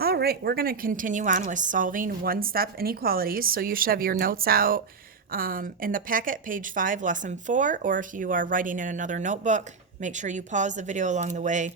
All right, we're going to continue on with solving one-step inequalities. So you should have your notes out in the packet, page 5, lesson 4, or if you are writing in another notebook, make sure you pause the video along the way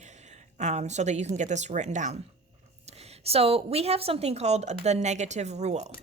so that you can get this written down. So we have something called the negative rule,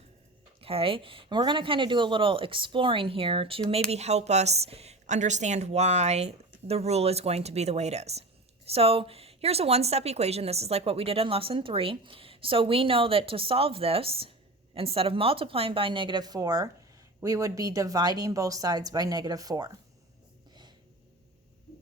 okay? And we're going to kind of do a little exploring here to maybe help us understand why the rule is going to be the way it is. So here's a one-step equation. This is like what we did in lesson 3. So we know that to solve this, instead of multiplying by -4, we would be dividing both sides by -4.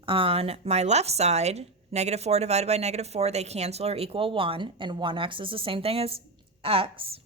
On my left side, -4 divided by -4, they cancel or equal 1, and 1x is the same thing as x.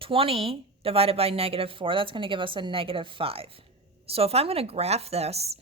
20 divided by -4, that's going to give us a -5. So if I'm going to graph this,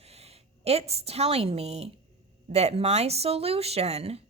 it's telling me that my solution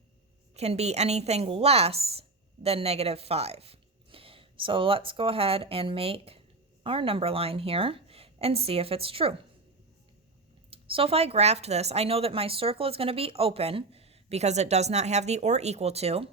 can be anything less than -5. So let's go ahead and make our number line here and see if it's true. So if I graphed this, I know that my circle is going to be open because it does not have the or equal to.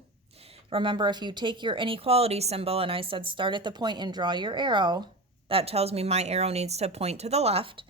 Remember, if you take your inequality symbol and I said start at the point and draw your arrow, that tells me my arrow needs to point to the left.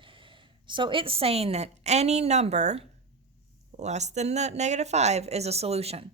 So it's saying that any number less than the -5 is a solution.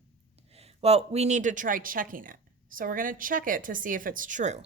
Well, we need to try checking it. So we're going to check it to see if it's true.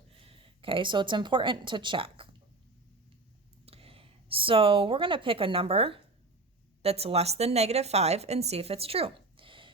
Okay, so it's important to check. So we're going to pick a number that's less than -5 and see if it's true.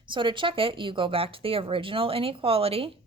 So to check it, you go back to the original inequality,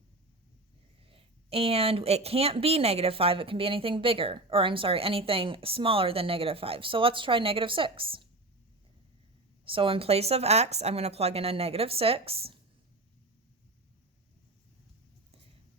and it can't be -5. It can be anything bigger, or I'm sorry, anything smaller than -5. So let's try -6. So in place of x, I'm going to plug in a -6.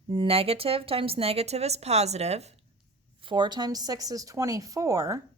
Negative times negative is positive. 4 times 6 is 24.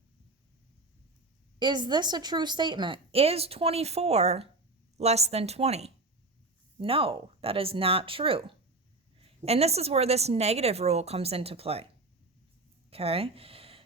Is this a true statement? Is 24 less than 20? No, that is not true. And this is where this negative rule comes into play. Okay,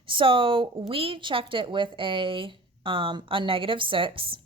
so we checked it with a -6.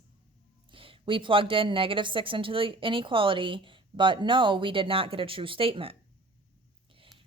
We plugged in -6 into the inequality, but no, we did not get a true statement.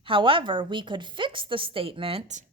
However, we could fix the statement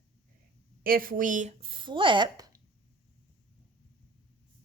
if we flip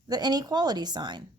the inequality sign.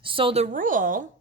So the rule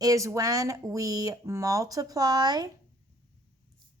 is when we multiply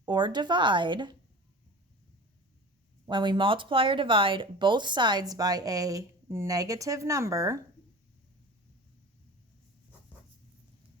or divide, both sides by a negative number,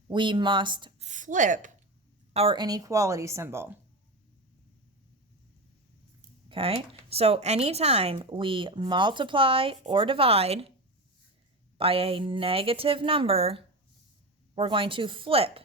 we must flip our inequality symbol. Okay, so anytime we multiply or divide by a negative number, we're going to flip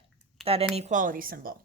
that inequality symbol.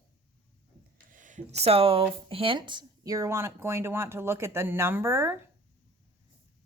So hint, you're going to want to look at the number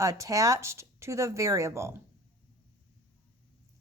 attached to the variable.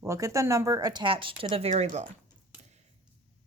Look at the number attached to the variable.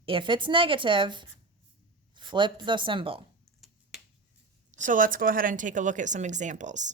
If it's negative, flip the symbol. So let's go ahead and take a look at some examples.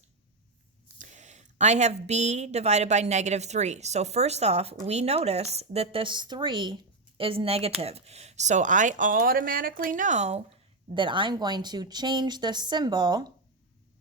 I have b divided by -3. So first off, we notice that this 3 is negative. So I automatically know that I'm going to change this symbol.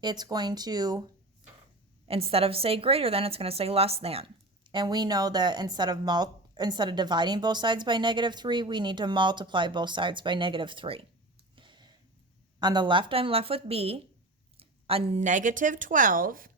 It's going to, instead of say greater than, it's going to say less than. And we know that instead of dividing both sides by -3, we need to multiply both sides by -3. On the left, I'm left with b, a -12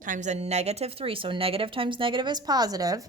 times a -3. So negative times negative is positive,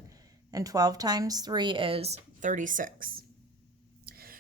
and 12 times 3 is 36.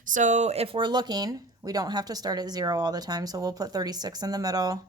So if we're looking, we don't have to start at 0 all the time, so we'll put 36 in the middle,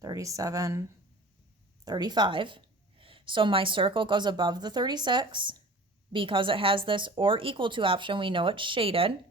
37, 35. So my circle goes above the 36. Because it has this or equal to option, we know it's shaded.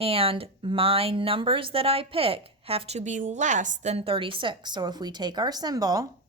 And my numbers that I pick have to be less than 36. So if we take our symbol,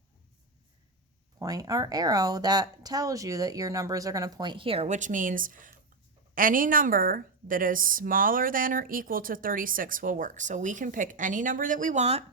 point our arrow, that tells you that your numbers are going to point here, which means any number that is smaller than or equal to 36 will work. So we can pick any number that we want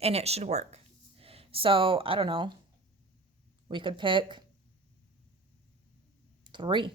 and it should work. So I don't know, we could pick 3.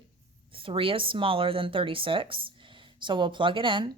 3 is smaller than 36. So we'll plug it in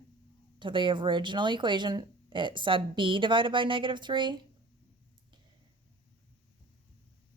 to the original equation. It said b divided by negative 3.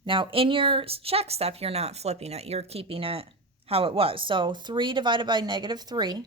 Now in your check step, you're not flipping it. You're keeping it how it was. So 3 divided by negative 3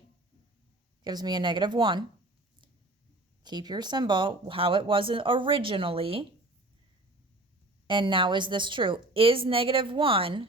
gives me a negative 1. Keep your symbol how it was originally. And now is this true? Is negative 1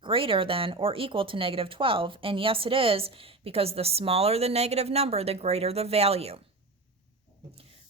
greater than or equal to negative 12? And yes, it is, because the smaller the negative number, the greater the value.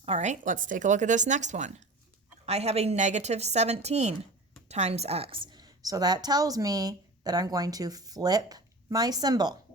All right, let's take a look at this next one. I have a negative 17 times x. So that tells me that I'm going to flip my symbol.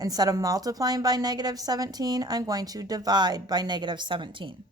Instead of multiplying by negative 17, I'm going to divide by negative 17.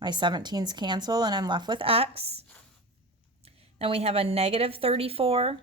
My 17s cancel and I'm left with x. Then we have a negative 34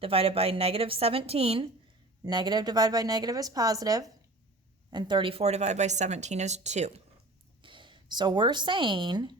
divided by negative 17. Negative divided by negative is positive. And 34 divided by 17 is 2. So we're saying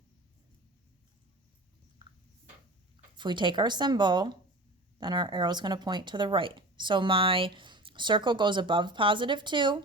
if we take our symbol, then our arrow is going to point to the right. So my circle goes above positive 2.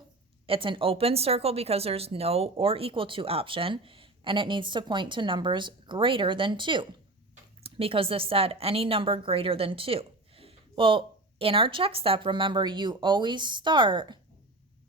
It's an open circle because there's no or equal to option. And it needs to point to numbers greater than 2, because this said any number greater than 2. Well, in our check step, remember, you always start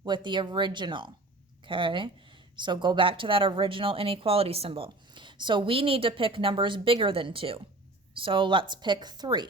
with the original, okay? So go back to that original inequality symbol. So we need to pick numbers bigger than 2. So let's pick 3.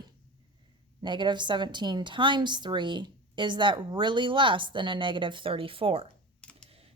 Negative 17 times 3, is that really less than a negative 34?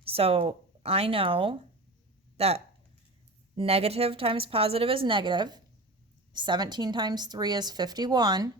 So I know that negative times positive is negative. 17 times 3 is 51.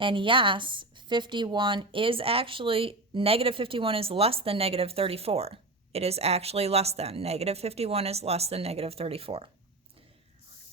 And yes, 51 is actually, negative 51 is less than negative 34. It is actually less than. Negative 51 is less than negative 34.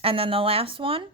And then the last one,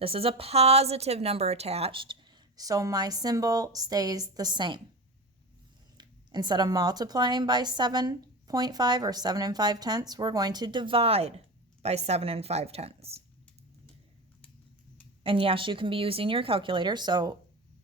this is a positive number attached, so my symbol stays the same. Instead of multiplying by 7.5 or 7 5/10, we're going to divide by 7 5/10. And yes, you can be using your calculator. So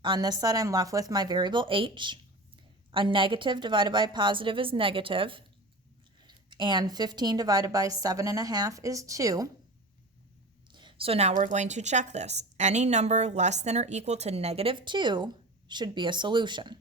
on this side, I'm left with my variable h. A negative divided by a positive is negative. And 15 divided by 7.5 is 2. So now we're going to check this. Any number less than or equal to negative 2 should be a solution.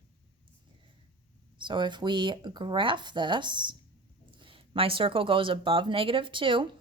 So if we graph this, my circle goes above negative 2.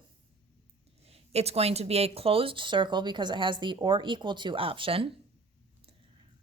It's going to be a closed circle because it has the or equal to option.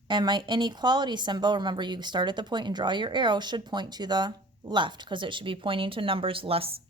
And my inequality symbol, remember you start at the point and draw your arrow, should point to the left because it should be pointing to numbers less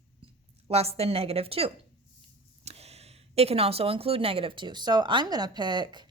than negative 2. It can also include negative 2. So I'm going to pick,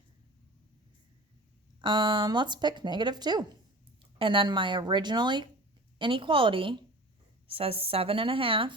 let's pick negative 2. And then my original inequality says 7.5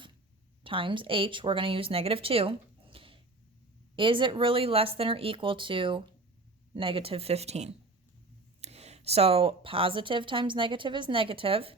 times h. We're going to use negative 2. Is it really less than or equal to negative 15? So positive times negative is negative.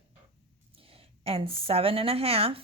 And 7.5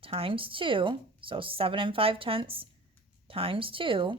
times 2, so 7 5/10 times 2,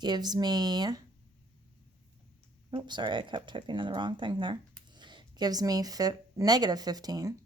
gives me, oops, sorry, I kept typing in the wrong thing there. Gives me negative 15.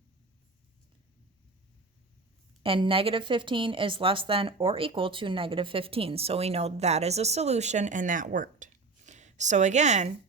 And negative 15 is less than or equal to negative 15. So we know that is a solution and that worked. So again,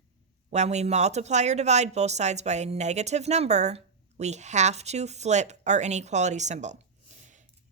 when we multiply or divide both sides by a negative number, we have to flip our inequality symbol.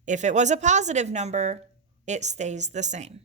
If it was a positive number, it stays the same.